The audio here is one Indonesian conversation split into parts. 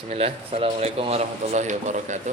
Bismillah. Assalamualaikum warahmatullahi wabarakatuh.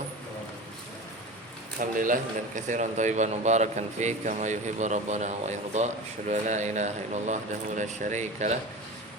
Alhamdulillah dan katsiran thayyiban mubarakan fi kama yuhibbu rabbana wa yarda. Asyhadu an la ilaha illallah wahdahu la syarika lah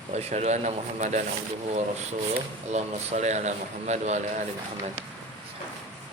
wa asyhadu anna Muhammadan abduhu wa rasuluh. Allahumma shalli ala Muhammad wa ala ali Muhammad.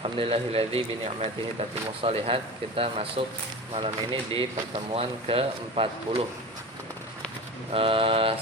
Alhamdulillahilladzi bi ni'matihi tatimmu shalihat. Kita masuk malam ini di pertemuan ke-40.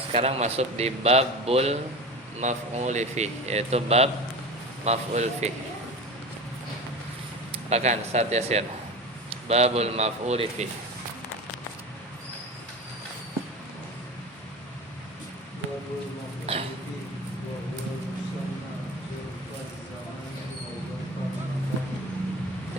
Sekarang masuk di babul maf'ul fi, yaitu bab maf'ul fi. Bahkan saat Yasir babul maf'ul fi.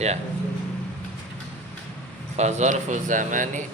Ya. Fa zarfu zamani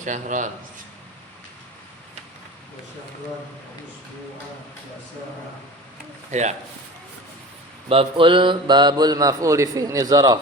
syahran ya. Babul maf'ul fi ini zaraf.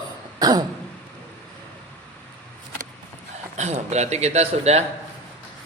Berarti kita sudah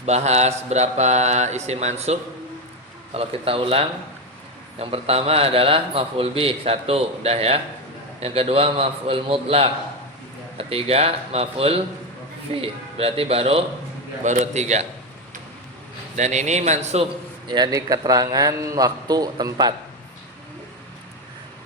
bahas berapa isim mansub. Kalau kita ulang, yang pertama adalah maf'ul bih, satu, udah ya. Yang kedua maf'ul mutlaq. Ketiga maf'ul fi. Berarti baru tiga. Dan ini mansub ya di keterangan waktu tempat.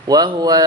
Wa huwa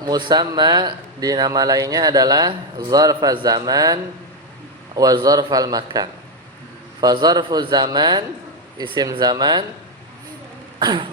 musamma, di nama lainnya adalah zarfaz zaman wa zarfal makan. Fa zarfuz zaman isim zaman,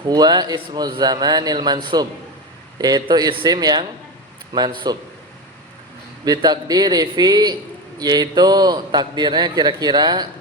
huwa ismuz zamanil mansub, yaitu isim yang mansub. Bitakdiri fi, yaitu takdirnya kira-kira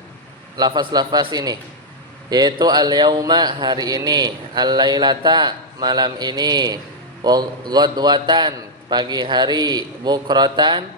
lafaz-lafaz ini, yaitu al-yauma hari ini, al-lailata malam ini, ghadwatan pagi hari, bukratan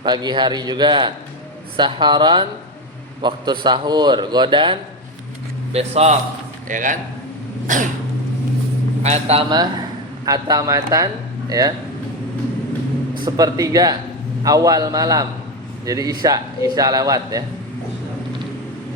pagi hari juga, saharan waktu sahur, godan besok, ya kan? Atamatan ya, sepertiga awal malam. Jadi isya lewat ya.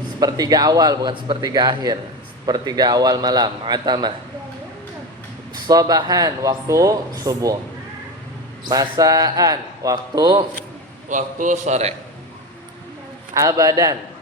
Sepertiga awal, bukan sepertiga akhir. Sepertiga awal malam, atamah. Sabahan, waktu subuh. Masaan, waktu sore. Abadan,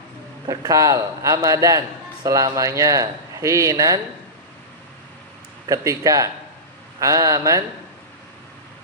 kekal. Amadan, selamanya. Hinan, ketika. Aman,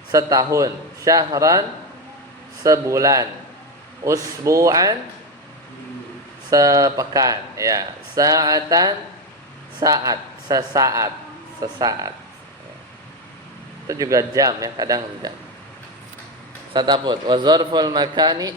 setahun. Syahran, sebulan. Usbu'an, sepekan ya. Sa'atan, sesaat. Itu juga jam ya, kadang juga. Sataput wa zarful makani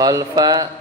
khalfa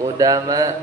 Udama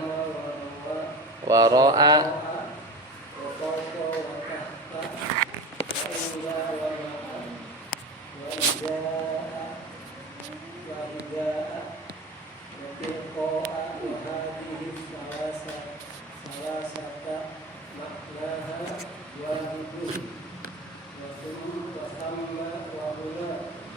Waro'a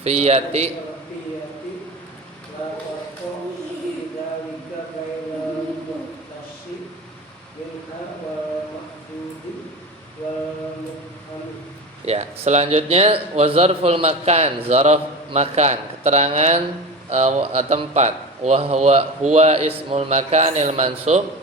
Fiyati ya. Selanjutnya wazarful makan, zarf makan, keterangan tempat. Wa huwa ismul makanil mansub,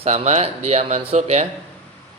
sama dia mansub ya.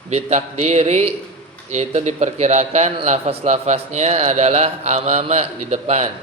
Bitakdiri, yaitu diperkirakan lafaz-lafaznya adalah amama di depan,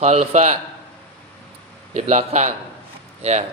khalfa di belakang, ya.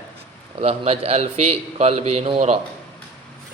Allahumma ij'al fi qalbi nura.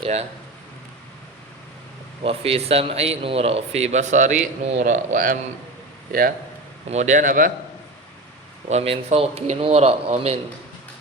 Ya. Wa fi sam'i nura, wa fi basari nura, ya. Kemudian apa? Wa min fawqi nura, wa min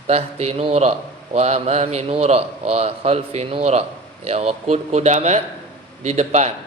tahti nura, wa amami nura, wa khalfi nura. Ya, wa kudama di depan.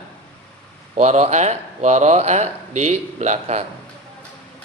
Wara'a di belakang.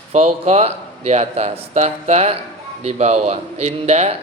Fawqa di atas, tahta di bawah, inda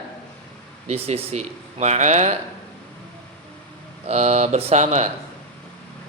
di sisi, ma'a bersama,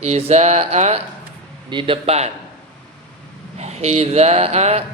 iza'a di depan, hiza'a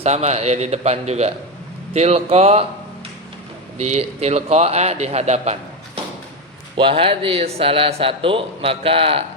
sama ya di depan juga, tilqa'a di hadapan. Wahadi salah satu, maka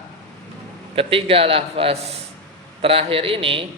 ketiga lafaz terakhir ini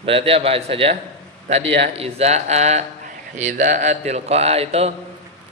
berarti apa saja? Tadi ya, iza'a, hiza'a, tilqa'a itu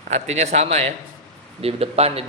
artinya sama ya. Di depan, di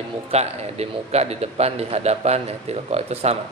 muka ya, di muka, di depan, di hadapan ya, tilqa itu sama.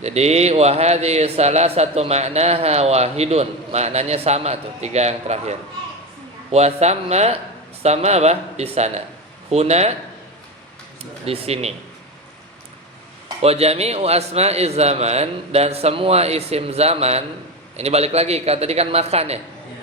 Jadi wahadi salah satu maknaha wahidun, maknanya sama tuh tiga yang terakhir. Wa sama apa? Di sana. Huna di sini. Wa jami'u asma'iz zaman, dan semua isim zaman. Ini balik lagi tadi kan makan ya.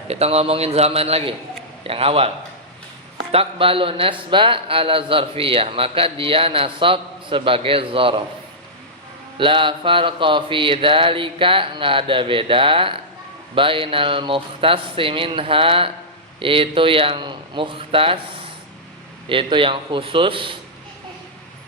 Kita ngomongin zaman lagi yang awal. Taqbalu nasba ala zarfiyah, maka dia nasab sebagai zarf. La farqa fi dzalika, enggak ada beda bainal mukhtassi minha, itu yang mukhtas, yaitu yang khusus,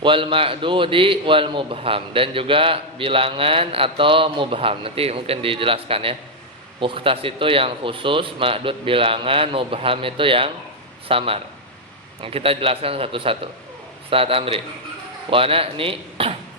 wal ma'dudi wal mubham, dan juga bilangan atau mubham. Nanti mungkin dijelaskan ya. Mukhtas itu yang khusus, ma'dud bilangan, mubham itu yang samar. Nah, kita jelaskan satu-satu. Ustaz Amri. Wa na'ni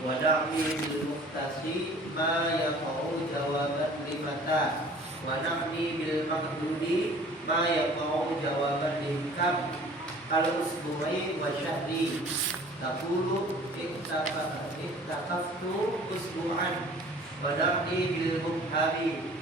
bil muhtasi ma yaqau jawaban limata. Wa na'ni bil ma'dudi ma yaqau jawaban limkam. Kalau usbu'i wa syahri. Taqulu iktakaftu usbu'an. Wa na'ni bil mubhami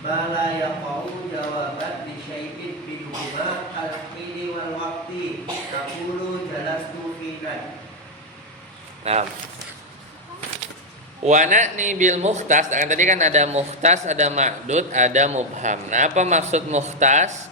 ma la yaqau jawaban li syai'in bihuma al-hini wal waqti. Taqulu jalastu finan. Nah, wa na'ni bil mukhtas, tadi kan ada mukhtas, ada ma'dud, ada mubham. Nah, apa maksud mukhtas?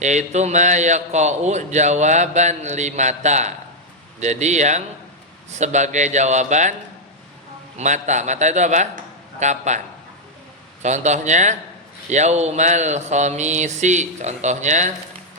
Yaitu ma yaqau jawaban limata. Jadi yang sebagai jawaban mata. Mata itu apa? Kapan? Contohnya yaumal khamisi, contohnya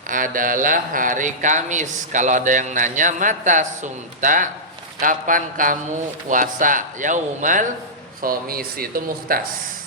adalah hari Kamis. Kalau ada yang nanya mata sumta, kapan kamu puasa? Yaumal khamisi itu mukhtas.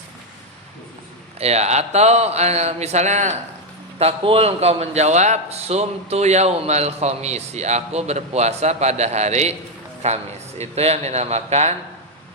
Ya, atau misalnya takul, engkau menjawab sumtu yaumal khamisi, aku berpuasa pada hari Kamis. Itu yang dinamakan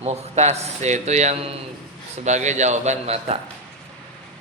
mukhtas, yaitu yang sebagai jawaban mata.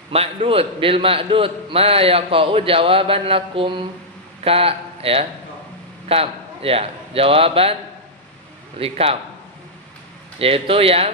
Ma'dud bil ma'dud ma yaqau jawaban lakum ka, ya, kam, ya, jawaban likam, yaitu yang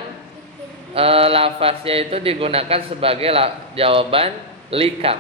lafaznya itu digunakan sebagai jawaban likam.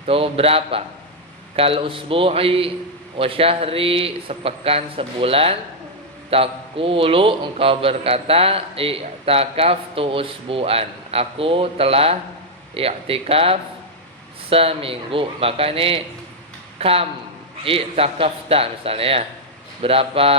Itu berapa? Kal usbu'i wa syahri, sepekan, sebulan. Taqulu, engkau berkata i'takaftu usbu'an, aku telah i'tikaf seminggu. Maka ini kam i'takafta misalnya ya, berapa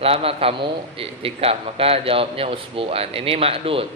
lama kamu i'tikaf, maka jawabnya usbu'an. Ini ma'dud.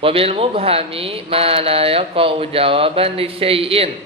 Wabil mubhami ma la yaqau jawaban li syai'in.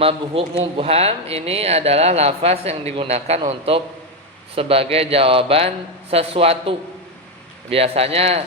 Mubham ini adalah lafaz yang digunakan untuk sebagai jawaban sesuatu. Biasanya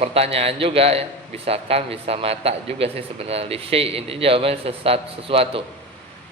pertanyaan juga ya, bisa kan, bisa mata juga sih sebenarnya. Li syai'in ini jawaban sesuatu.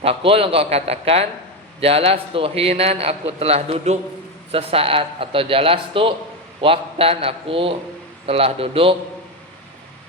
Takul, engkau katakan jalastu hinan, aku telah duduk sesaat, atau jalastu waktan, aku telah duduk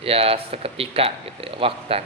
ya seketika gitu ya, waktan.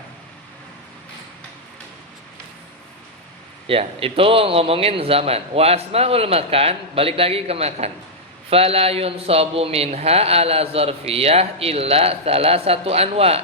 Ya, itu ngomongin zaman. Wa asmaul makan, balik lagi ke makan. fala yunsabu minha ala zarfiyah illa salah satu anwa.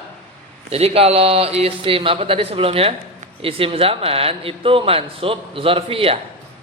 Jadi kalau isim apa tadi sebelumnya? Isim zaman itu mansub zarfiyah.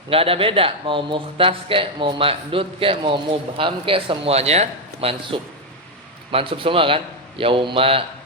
Enggak ada beda, mau muhtas kek, mau ma'dud kek, mau mubham kek, semuanya mansub. Mansub semua kan? Yauma,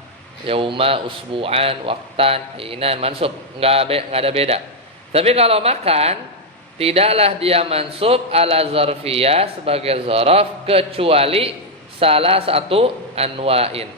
usbu'an, waktan, hina, mansub. Enggak ada beda. Tapi kalau makan, tidaklah dia mansub ala zarfiyah sebagai zorof kecuali salah satu anwa'in.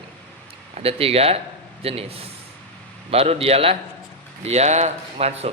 Ada 3 jenis. Baru dia mansub.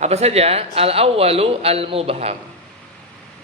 Apa saja? Al-awwalu al-mubham.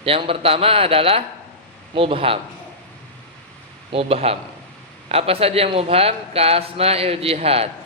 Yang pertama adalah mubham. Mubham. Apa saja yang mubham? Ka asma'il jihad,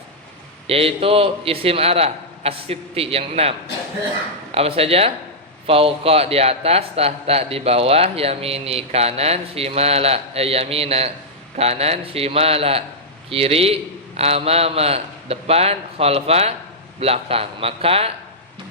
yaitu isim arah as-sitti yang 6. Apa saja? Fauqa di atas, tahta di bawah, yamini kanan, shimala yamina kanan, shimala kiri, amama depan, khalfa belakang. Maka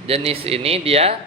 jenis ini dia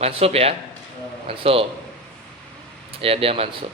mansub ya. Mansub. Ya, dia mansub.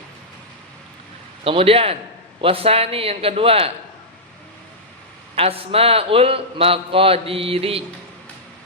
Kemudian wasani yang kedua, asmaul maqadiri,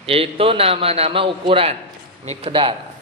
yaitu nama-nama ukuran, miqdar.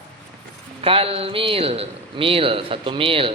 Kal mil, 1 mil,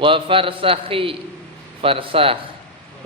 wa farsakhi, farsakh,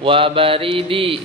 wa baridi,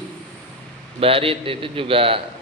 barid itu juga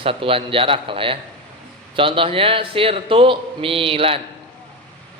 satuan jarak lah ya. Contohnya sirtu milan,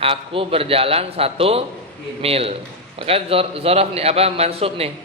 aku berjalan 1 mil. Maka zorof nih apa mansub nih,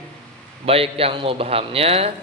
baik yang mubhamnya.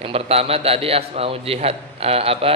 Yang pertama tadi asmaul jihad,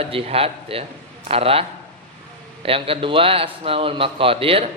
jihad ya, arah. Yang kedua asmaul maqadir.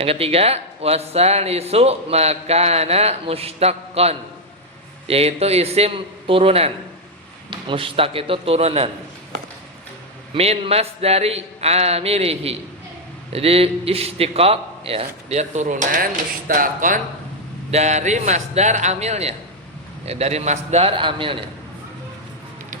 Yang ketiga wasalisu makana mustaqqan, yaitu isim turunan. Mustaq itu turunan. Min masdari amirihi. Jadi istiqaq ya, dia turunan mustaqan dari masdar amilnya. Ya, dari masdar amilnya.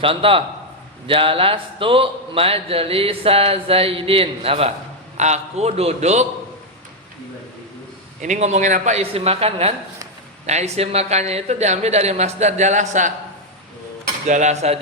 Contoh, jalastu majlisa Zaidin. Apa? Aku duduk. Ini ngomongin apa? Isim makan kan? Nah, isim makannya itu diambil dari masdar jalasa. Jalasa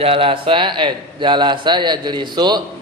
ya jelisu,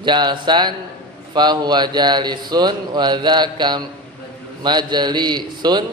jalsan fahuwa jalisun, wa dzaka majlisun,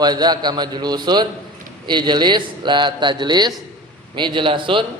wa dzaka majlusun, ijlis la tajlis, mijlasun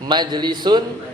majlisun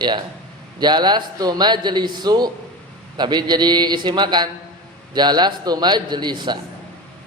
ya. Jalastu majlisu, tapi jadi isim makan. Jalastu majlisa,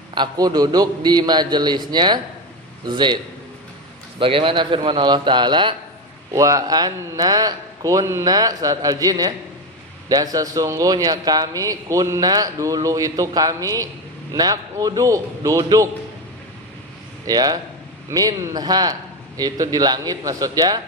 aku duduk di majelisnya Zaid. Bagaimana firman Allah Ta'ala, wa anna kunna, saat al-jin ya, dan sesungguhnya kami, kunna dulu itu kami, naqudu duduk ya, minha itu di langit maksudnya,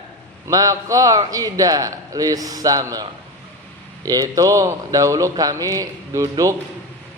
maqaida lis-sam', yaitu dahulu kami duduk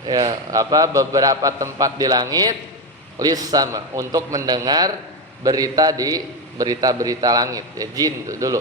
ya, beberapa tempat di langit, lis-sam', untuk mendengar berita langit ya, jin dulu.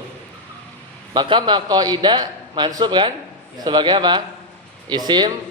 Maka maqaida mansub kan? Ya. Sebagai apa? Isim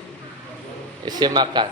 makan.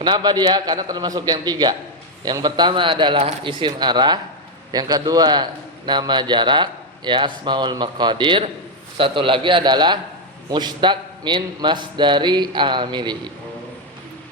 Kenapa dia? Karena termasuk yang 3. Yang pertama adalah isim arah, yang kedua nama jarak ya, asmaul maqadir. Satu lagi adalah mustaq min masdari amilihi.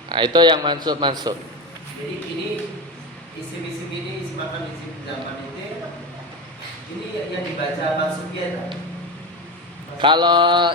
Nah, itu yang mansub. Jadi ini isim-isim ini, isim makan, isim zaman ini yang dibaca maksudnya tak? Kalau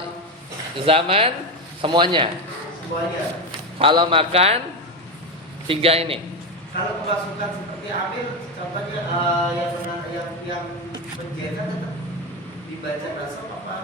zaman semuanya. Kalau makan 3 ini. Kalau pemasukan seperti amil, contohnya yang menjaga tetap dibaca nasab apa?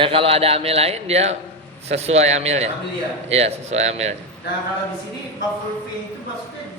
Kalau ada amil lain dia sesuai amilnya. Amil ya. Iya, sesuai amilnya. Nah, kalau di sini maf'ul fi itu maksudnya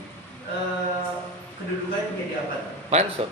kedudukannya menjadi apa? Mansub.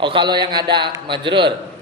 Oh, kalau yang ada majrur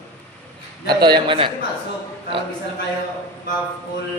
nah, atau yang mana? Masuk. Kalau misal kayak maf'ul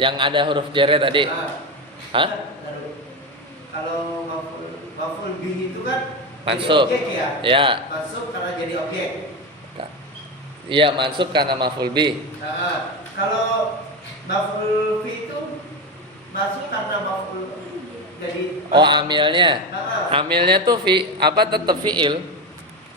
yang ada huruf jar tadi. Hah? Kalau maf'ul bih itu kan mansub. objek ya. Ya. Mansub karena jadi objek. Iya, mansub karena maf'ul bih. Nah, kalau maf'ul fi itu masuk karena maf'ul jadi Oh, amilnya. Amilnya tuh tetap fiil.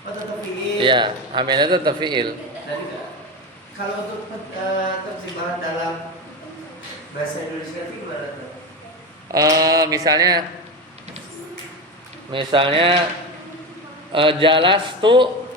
oh tetap fi'il. Iya, amilnya tetap fiil. Jadi kalau untuk terjemahan dalam bahasa Indonesia itu gimana tuh? Misalnya jalas tuh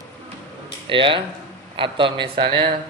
ya, atau misalnya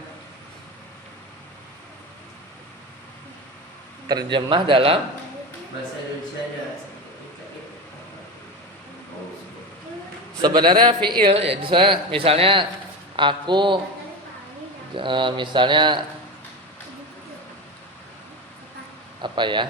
terjemah dalam Bahasa Indonesia nya. sebenarnya fiil ya, misalnya aku misalnya apa ya?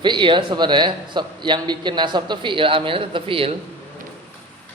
Fiil sebenarnya yang bikin nasab tuh fiil, amilnya tetap fiil.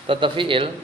Tetap fiil.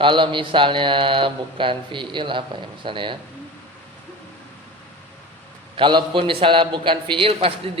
Kalau misalnya bukan fiil apa ya misalnya ya? Kalaupun misalnya bukan fiil pasti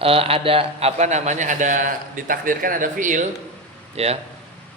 ada ada ditakdirkan ada fiil ya.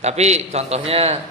Tapi contohnya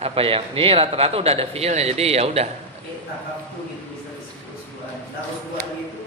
apa ya? Ini rata-rata udah ada fiilnya jadi ya udah. Takaftu gitu bisa disebut usbu'an. Nah, usbu'an itu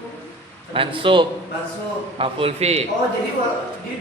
Mansub. Maf'ul fi. Oh, jadi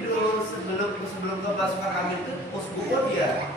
dulu sebelum ke pasukan amil itu usbu'un ya?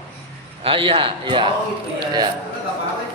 Ah iya. Oh, itu ya. Iya. Kita enggak paham ya.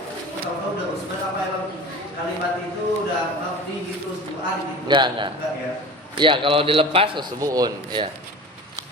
Tahu udah usbu'an apa emang kalimat itu udah mafdi gitu usbu'an gitu. Enggak ya. Ya, kalau dilepas usbu'un, ya.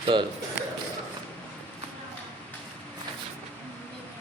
Betul.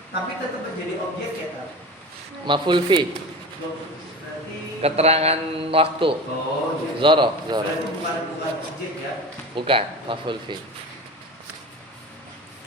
Tapi tetap menjadi objek ya, Kak? Maf'ul fi. Berarti Keterangan waktu. oh, Zorof. Berarti bukan objek ya? Bukan, maf'ul fi.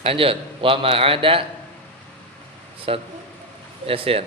Lanjut. Wa ma'ada Yasin.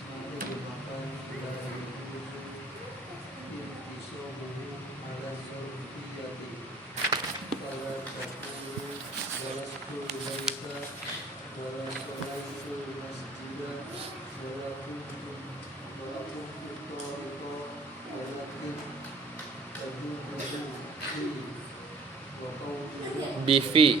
Bifi.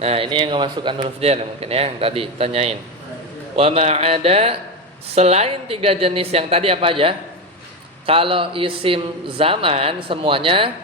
Nah, ini yang memasukkan huruf jar mungkin ya, yang tadi tanyain. Wa ma'ada, selain 3 jenis yang tadi apa aja? Kalau isim zaman semuanya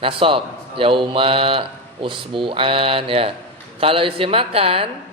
nasab, yauma, usbu'an ya. Kalau isim makan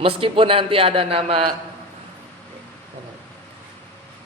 meskipun nanti ada nama,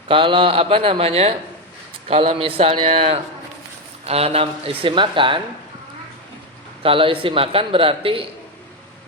kalau kalau misalnya isim makan, kalau isim makan berarti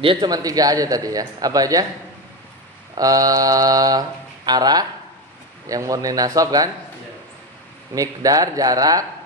dia cuma 3 aja tadi ya. Apa aja? Arah yang murni nasab kan? Miqdar, jarak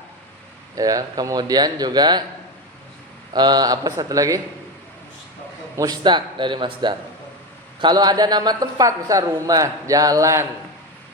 ya. Kemudian juga apa satu lagi? Mustaq dari masdar. Kalau ada nama tempat, misal rumah, jalan,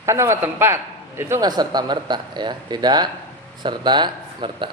kan nama tempat itu nggak serta merta ya, tidak serta merta.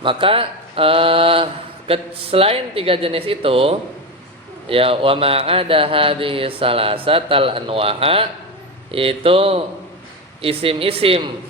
Maka selain 3 jenis itu, ya wa ma'ada hadhihi salasatal anwa'a, itu isim-isim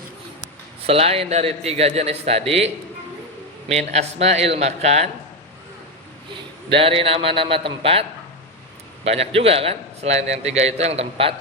selain dari 3 jenis tadi, min asma'il makan, dari nama-nama tempat, banyak juga kan selain yang 3 itu yang tempat.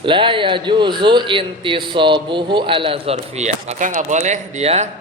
La yajuzu intisabuhu ala zarfiyah, maka nggak boleh dia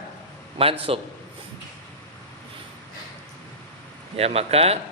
mansub ya, maka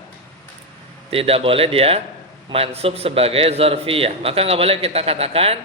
tidak boleh dia mansub sebagai zarfiyah. Maka nggak boleh kita katakan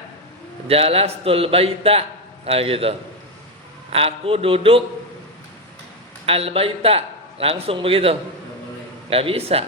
jalastul baita, nah gitu, aku duduk al baita, langsung begitu, nggak bisa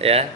ya,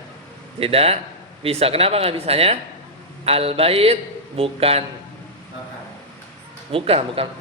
tidak bisa. Kenapa nggak bisanya? Al bait bukan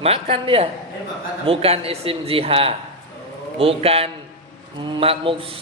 makan dia, bukan isim ziha, bukan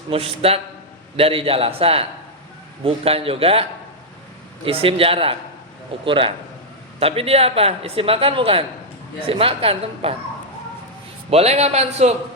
mustaq dari jalasa, bukan juga isim jarak ukuran, Tapi dia apa? Isim makan bukan? Ya. Isim makan tempat. Boleh nggak mansub?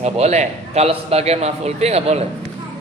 Nggak boleh. Kalau sebagai maf'ul bih nggak boleh.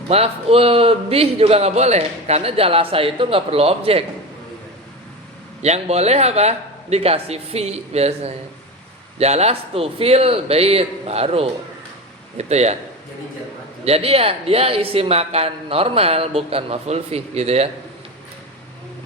Maf'ul bih juga nggak boleh, karena jalasa itu nggak perlu objek. Yang boleh apa? Dikasih fi biasanya. Jalastu fil bait baru. Itu ya. Jadi ya dia isim makan normal, bukan maf'ul bih gitu ya.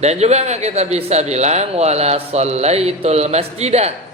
Dan juga nggak kita bisa bilang wala shallaitul masjidah.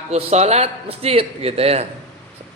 Aku sholat masjid gitu ya.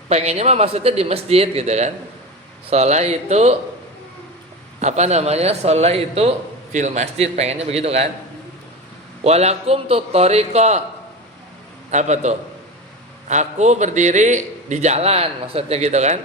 Pengennya mah maksudnya di masjid gitu kan. Sholat itu apa namanya? Sholat itu fil masjid, pengennya begitu kan. Walakum tutoriqa. Apa tuh? Aku berdiri di jalan, maksudnya gitu kan.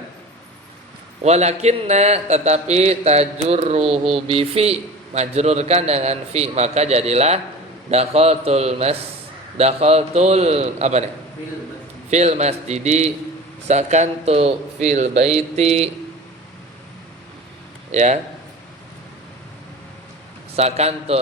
Walakinna, tetapi tajurruhu bifi, majrurkan dengan fi, maka jadilah dakhaltul apa nih? Fil masjidi, sakantu fil baiti, ya. Sakantu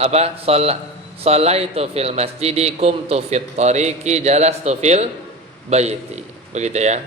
apa? Sallaitu fil masjidi, kumtu fit tariqi, jalastu fil baiti. Begitu ya.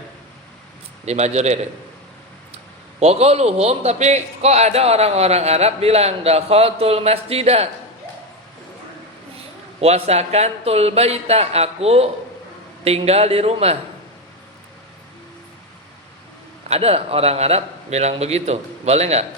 Dimajrurin. Wa qauluhum, tapi kok ada orang-orang Arab bilang dakhaltul masjidah wa sakantul baita, aku tinggal di rumah. Ada orang Arab bilang begitu. Boleh enggak?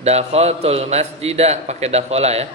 Dakhaltul masjidah pakai dakhala ya.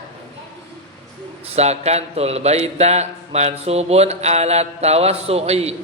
Sakantul baita mansubun ala tawassu'i,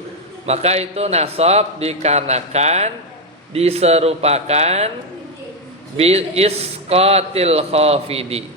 maka itu nasab dikarenakan diserupakan bil isqatil khafidi.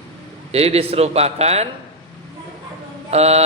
Jadi diserupakan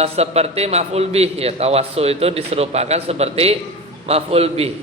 seperti maf'ul bih ya. Tawassu itu diserupakan seperti maf'ul bih.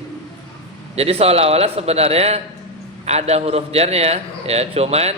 Jadi seolah-olah sebenarnya ada huruf jarnya ya, cuman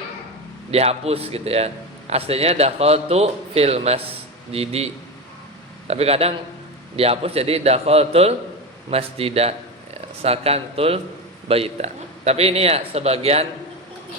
dihapus gitu ya. Aslinya dakhaltu fil masjidi, tapi kadang dihapus jadi dakhaltul masjidah, sakantul baita. Tapi ini ya sebagian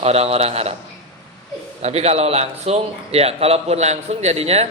orang-orang Arab. Tapi kalau langsung ya, kalaupun langsung jadinya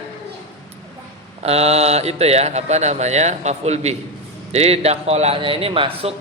itu ya, apa namanya, maf'ul bih. Jadi dakhalanya ini masuk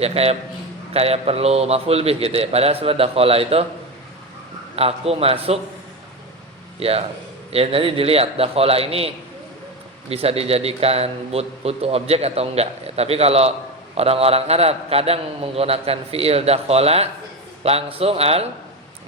ya, kayak perlu maf'ul bih gitu ya. Padahal sebenarnya dakhala itu aku masuk ya nanti dilihat dakhala ini bisa dijadikan butuh objek atau enggak ya. Tapi kalau orang-orang Arab kadang menggunakan fi'il dakhala langsung al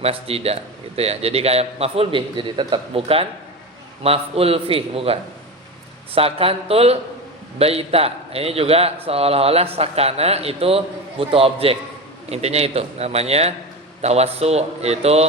masjidah gitu ya. Jadi kayak maf'ul bih, jadi tetap bukan maf'ul fih, bukan. Sakantul baita, ini juga seolah-olah sakana itu butuh objek. Intinya itu namanya tawassu, itu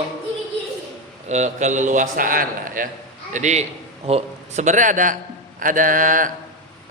keleluasaan lah ya. Jadi sebenarnya ada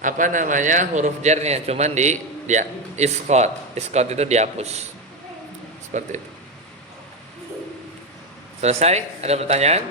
apa namanya huruf jarnya, cuman dia isqat itu dihapus seperti itu. Selesai? Ada pertanyaan?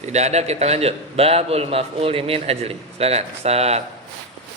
Tidak ada, kita lanjut. Babul maf'ul min ajli. Silakan, Ustaz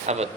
Abud.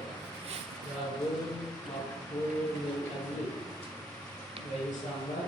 Babul maf'ul min ajli. Wa sama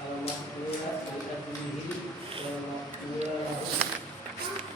al-maf'ul min ajlihi wa maf'ul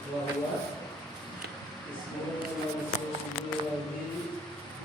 wa huwa ismun mansubun wa bi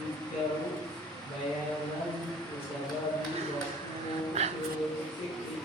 dzikru bayanan musababi wa fi'li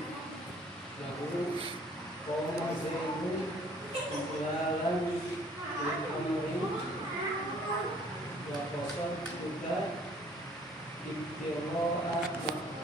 lahu qawma zaidun iqlalan min amri wa qasad buka iqtira'a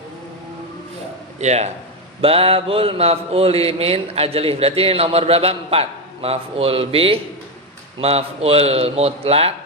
ma'ruja. Ya. Babul maf'uli min ajlih. Berarti ini nomor berapa? 4. Maf'ul bih, maf'ul mutlak,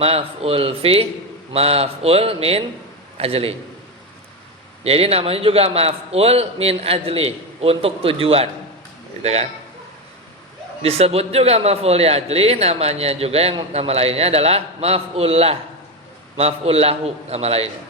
maf'ul fih, maf'ul min ajlih. Jadi namanya juga maf'ul min ajlih, untuk tujuan. Gitu kan? Disebut juga maf'ul ajlih, namanya juga yang nama lainnya adalah maf'ul lah. Maf'ul lahu nama lainnya.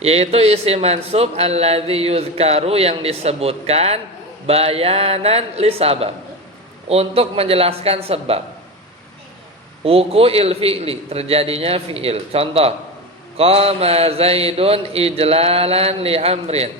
Yaitu isim mansub alladzi yuzkaru, yang disebutkan bayanan li sabab, untuk menjelaskan sebab. Wuqu'il fi'li, terjadinya fi'il. Contoh, qama Zaidun ijlalan li amrin.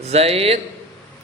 Zaid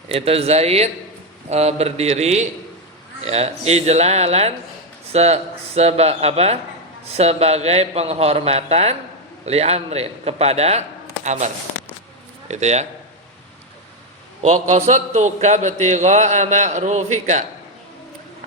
itu Zaid berdiri ya ijlalan sebagai penghormatan li amrin kepada Amr. Gitu ya. Wa qasadtu kabtigha ma'rufika.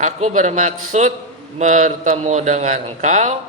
Aku bermaksud bertemu dengan engkau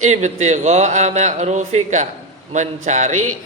ibtigha ma'rufika, mencari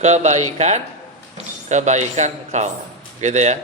kebaikan engkau. Gitu ya.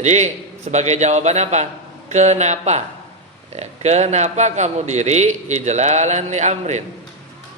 Jadi sebagai jawaban apa? Kenapa? Ya, kenapa kamu diri ijlalan li amrin?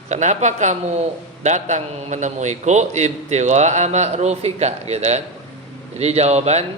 Kenapa kamu datang menemuiku ibtigha ma'rufika, gitu kan? Jadi jawaban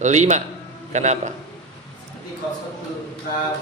5. Kenapa? Jadi qasadu tiga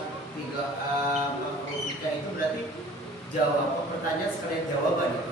ma'rufika itu berarti jawab pertanyaan sekalian jawaban ya?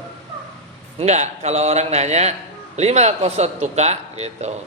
Enggak, kalau orang nanya 5 qasatuka gitu.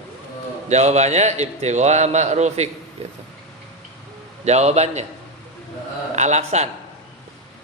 Jawabannya ibtigha ma'rufik gitu. Jawabannya alasan,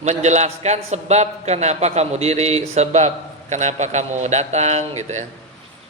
menjelaskan sebab kenapa kamu diri, sebab kenapa kamu datang gitu ya.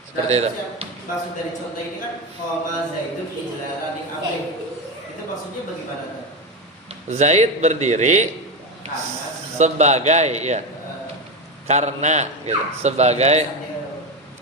Seperti itu. Maksud dari contoh ini kan qama Zaidun ijlalan li amrin. Itu maksudnya bagaimana? Zaid berdiri Karena sebagai ya. Karena gitu, sebagai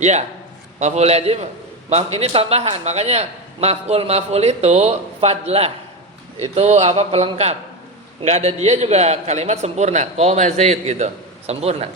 ya, maf'ul ajib. Ini tambahan, makanya maf'ul itu fadlah. Itu apa, pelengkap. Enggak ada dia juga kalimat sempurna. Qoma Zaid gitu. Sempurna.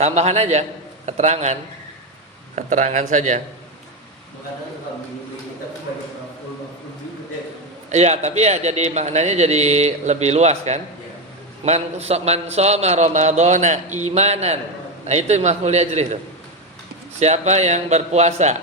Tambahan aja, keterangan saja. Iya, tapi ya jadi maknanya jadi lebih luas kan? Man shoma ramadhana imanan. Nah, itu maf'ul ajrih tuh. Siapa yang berpuasa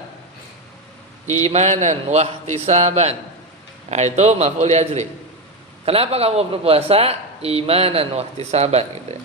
imanan wahtisaban. Nah, itu maf'ul ajrih. Kenapa kamu berpuasa? Imanan wahtisaban gitu ya.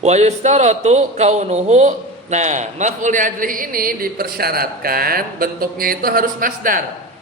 Wa yustaratu kaunuhu. Nah, maf'ul ajrih ini dipersyaratkan bentuknya itu harus masdar.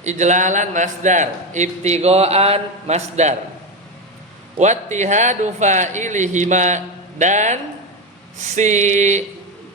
Ijlalan masdar, ibtigoan masdar. Wattihadu fa'ilihima, dan si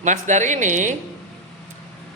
masdar ini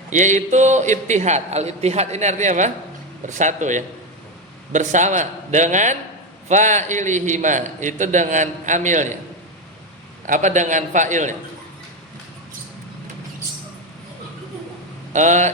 yaitu ittihad. Al-ittihad ini artinya apa? Bersatu ya. Bersama dengan fa'ilihima, itu dengan amilnya. Apa dengan fa'ilnya?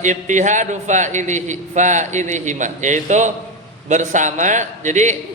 Ittihadu fa'ilihima, yaitu bersama. Jadi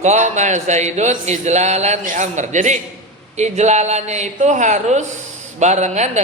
qama Zaidun ijlalan li amr. Jadi ijlalannya itu harus barengan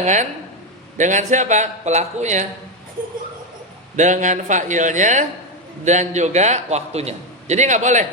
dengan siapa? Pelakunya. Dengan fa'ilnya dan juga waktunya. Jadi enggak boleh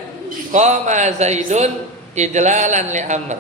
qama Zaidun ijlalan li amr.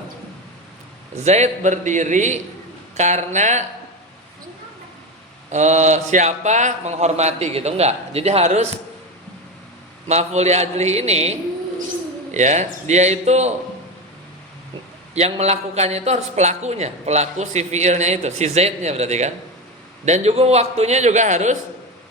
Zaid berdiri karena siapa menghormati gitu, enggak. Jadi harus maf'ul ajrih ini ya, dia itu yang melakukannya itu harus pelakunya, pelaku si fiilnya itu, si Zaidnya berarti kan. Dan juga waktunya juga harus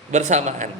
bersamaan.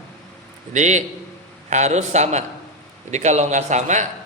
Jadi harus sama. Jadi kalau nggak sama,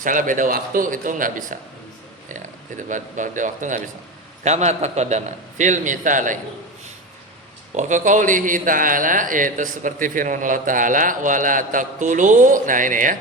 misalnya beda waktu, itu nggak bisa. Ya, beda waktu nggak bisa. Kama taqaddama fil mithalain. Wa qaulihi ta'ala, yaitu seperti firman Allah Ta'ala, wala taqtulu. Nah ini ya.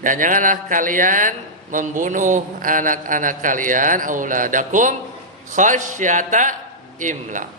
Dan janganlah kalian membunuh anak-anak kalian, auladakum khasyata imlaq.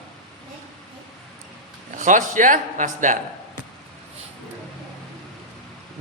Khasyah masdar.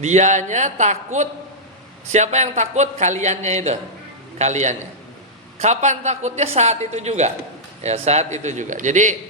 Dianya takut. Siapa yang takut? Kaliannya itu. Kaliannya. Kapan takutnya? Saat itu juga. Ya, saat itu juga. Jadi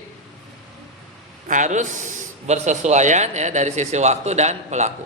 harus bersesuaian ya dari sisi waktu dan pelaku.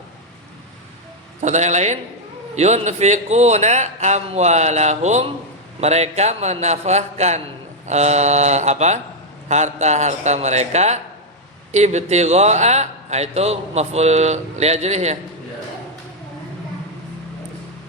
Contoh yang lain, yunfiquna amwalahum, mereka menafkahkan harta-harta mereka, ibtigha'a, itu maf'ul li ajrih ya.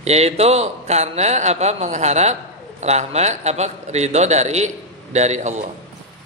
Yaitu karena mengharap rahmat, ridho dari Allah.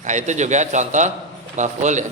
Nah, itu juga contoh maf'ul ya.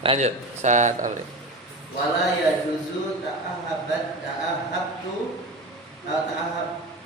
Lanjut, saat amri. Wala yajuzu ta'ahabtu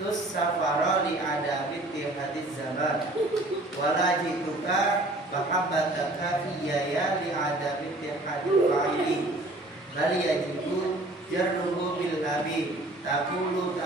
tus safara li adami tihadiz zaman wala jituka mahabbataka iyaya li adami tihadil fa'ili bal yajibu jarruhu bil abi taqulu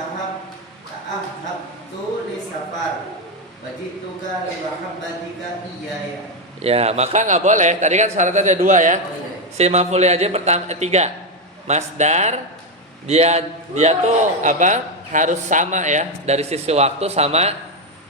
ta'ahabtu li safar wajituka li mahabbatika iyaya. Ya, maka nggak boleh. Tadi kan syaratnya ada 2 ya. Si maf'ul aja pertama 3. Masdar dia tuh apa? Harus sama ya dari sisi waktu sama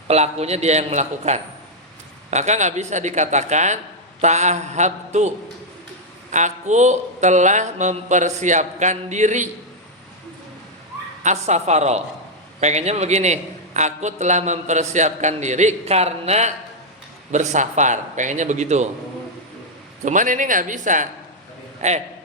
pelakunya dia yang melakukan. Maka nggak bisa dikatakan ta'ahabtu, aku telah mempersiapkan diri. As-safaro, pengennya begini, aku telah mempersiapkan diri karena bersafar, pengennya begitu. Cuman ini nggak bisa.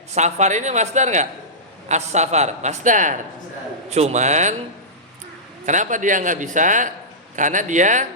Safar ini masdar nggak? As-safar masdar. Cuman kenapa dia nggak bisa? Karena dia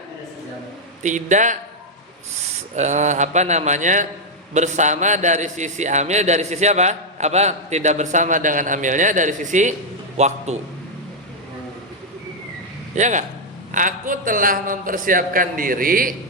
tidak bersama dari sisi amil, dari sisi apa? Tidak bersama dengan amilnya dari sisi waktu. Ya nggak? Aku telah mempersiapkan diri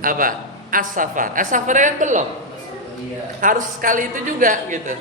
apa? As-safar. As-safar kan belum. Harus sekali itu juga gitu.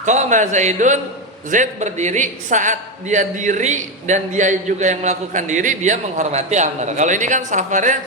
Qama Zaidun, Zaid berdiri, saat dia diri dan dia juga yang melakukan diri, dia menghormati Amr. Kalau ini kan safarnya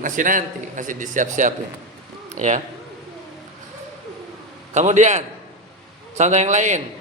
masih nanti, masih disiap-siapin. Ya. Kemudian contoh yang lain.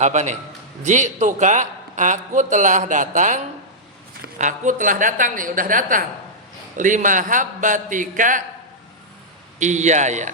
Apa nih? Jituka, aku telah datang. Aku telah datang nih, udah datang. Lima habbatika iya ya.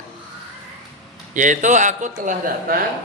Yaitu aku telah datang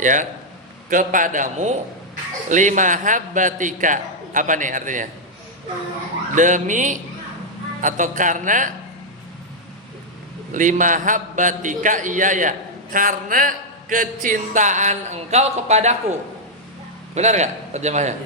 ya kepadamu lima habbatika. Apa nih artinya? Demi atau karena lima habbatika iya ya. Karena kecintaan engkau kepadaku. Benar gak terjemahnya?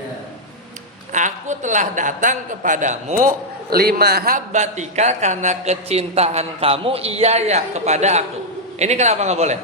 Aku telah datang kepadamu lima habbatika karena kecintaan kamu iya ya kepada aku. Ini kenapa nggak boleh?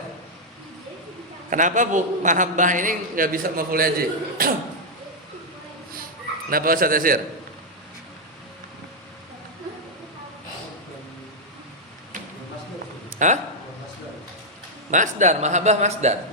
Kenapa Bu? Mahabbah ini nggak bisa maf'ul aja. Kenapa Ustaz Tasir? Hah? Masdar, mahabbah masdar.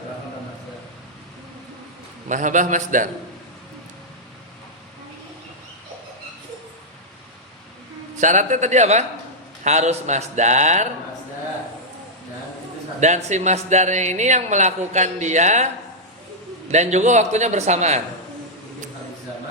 Mahabbah masdar. Syaratnya tadi apa? Harus masdar. Dan si masdarnya ini yang melakukan dia dan juga waktunya bersamaan.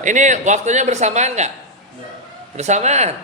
Ini waktunya bersamaan nggak? Bersamaan.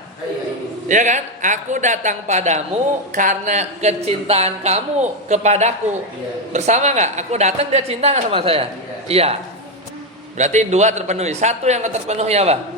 Ya kan? Aku datang padamu karena kecintaan kamu kepadaku. Bersama nggak? Aku datang, dia cinta nggak sama saya? Iya. Berarti 2 terpenuhi. 1 yang terpenuhi apa?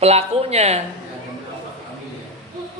Pelakunya.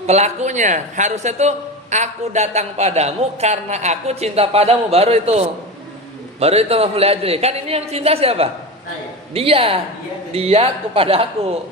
Pelakunya harusnya tuh aku datang padamu karena aku cinta padamu, baru itu maf'ul ajli. Kan ini yang cinta siapa? Dia kepada aku.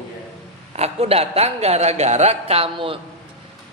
Aku datang gara-gara kamu,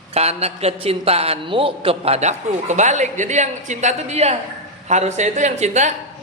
karena kecintaanmu kepadaku. Kebalik, jadi yang cinta itu dia. Harusnya itu yang cinta.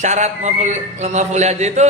Syarat maf'ul ajli itu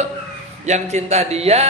yang cinta dia,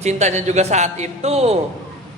cintanya juga saat itu,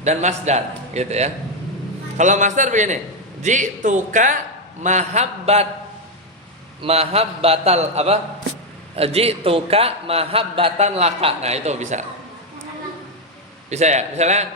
dan masdar, gitu ya. Kalau masdar begini, jituka mahabbatal apa? Jituka mahabbatan laka. Nah, itu bisa. Bisa ya? Misalnya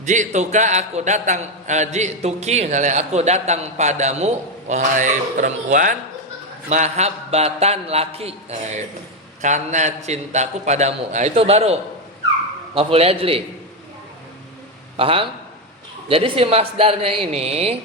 jituka aku datang, jituki misalnya aku datang padamu wahai perempuan mahabbatan laki. Nah, gitu. Karena cintaku padamu. Nah, itu baru maf'ul ajli. Paham? Jadi si masdarnya ini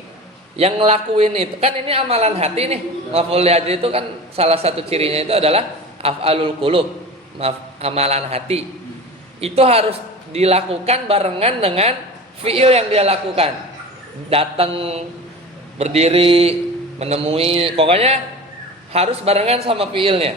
yang ngelakuin itu kan ini amalan hati nih. Maf'ul ajli itu kan salah satu cirinya itu adalah af'alul qulub, amalan hati. Itu harus dilakukan barengan dengan fi'il yang dia lakukan. Datang, berdiri, menemui, pokoknya harus barengan sama fi'ilnya.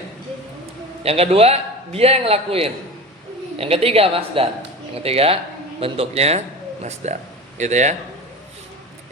Yang kedua, dia yang ngelakuin. Yang ketiga masdar. Yang ketiga bentuknya masdar. Gitu ya.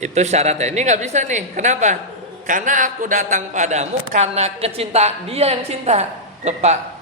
Itu syaratnya. Ini nggak bisa nih. Kenapa? Karena aku datang padamu karena kecinta dia yang cinta.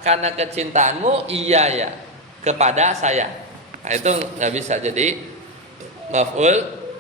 Karena kecintaanmu iya ya kepada saya. Nah, itu nggak bisa jadi maf'ul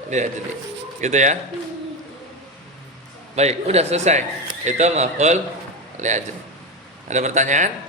li ajli. Gitu ya. Baik, udah selesai. Itu maf'ul li ajli. Ada pertanyaan?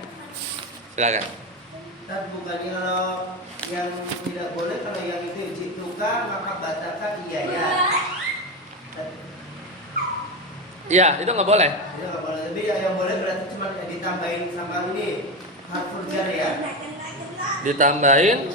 Silakan. Dan bukannya kalau yang tidak boleh kalau yang itu jituka maka bataka iya ya. Iya, itu nggak boleh. Itu nggak boleh. Tapi yang boleh berarti cuma ditambahin sama ini harful jar ya. Ditambahin.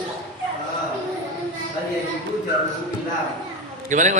Kan ya ibu jarum bilang. Gimana?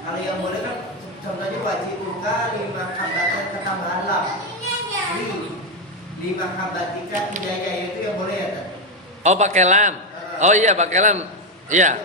Kalau yang boleh kan contohnya wajibuka lima kabatan ketambahan lam. Lima kabatika iya ya itu yang boleh ya. Oh, pakai lam. Oh iya, pakai lam. Iya,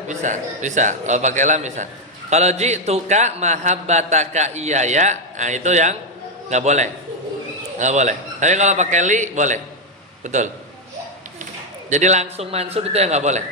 bisa. Oh, pakai lam bisa. Kalau ji'tuka mahabbataka iyaya, nah itu yang nggak boleh. Tapi kalau pakai li boleh. Betul. Jadi langsung mansub itu yang nggak boleh.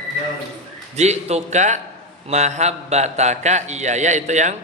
Ji'tuka mahabbataka iyaya itu yang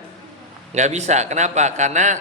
nggak bisa. Kenapa? Karena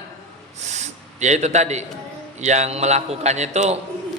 ya itu tadi yang melakukannya itu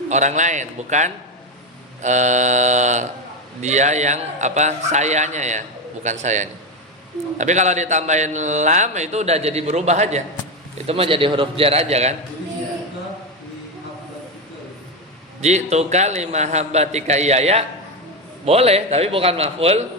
orang lain, bukan dia yang sayanya ya, bukan sayanya. Tapi kalau ditambahin lam itu udah jadi berubah aja. Itu mah jadi huruf jar aja kan. Ji'tuka limahabbatika iyaya boleh, tapi bukan maf'ul.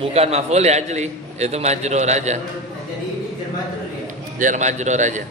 Bukan maf'ul ya ajli. Itu majrur aja. Jadi ini jar majrur ya. Jar majrur aja.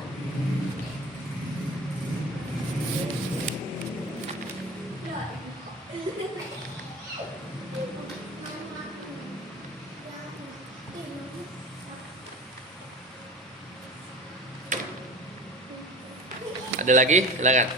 Ada lagi? Silakan.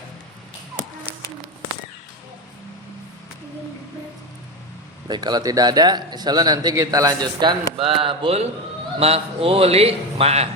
Baik, kalau tidak ada, insyaallah nanti kita lanjutkan babul maf'uli ma'ah.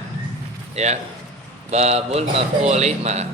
Ya. Babul maf'uli ma'ah.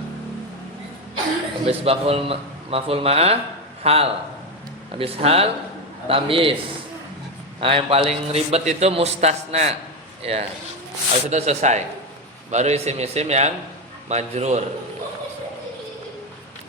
Habis maf'ul ma'ah hal. Habis hal tamyiz. Nah, yang paling ribet itu mustasna. Ya. Habis itu selesai. Baru isim-isim yang majrur.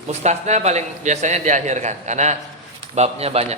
Mustasna paling biasanya diakhirkan karena babnya banyak.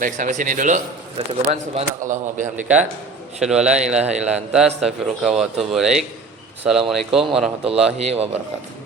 Baik, sampai sini dulu. Kita cukupkan. Subhanakallahumma bihamdika asyhadu an la ilaha illa anta astaghfiruka wa atubu ilaik. Assalamualaikum warahmatullahi wabarakatuh.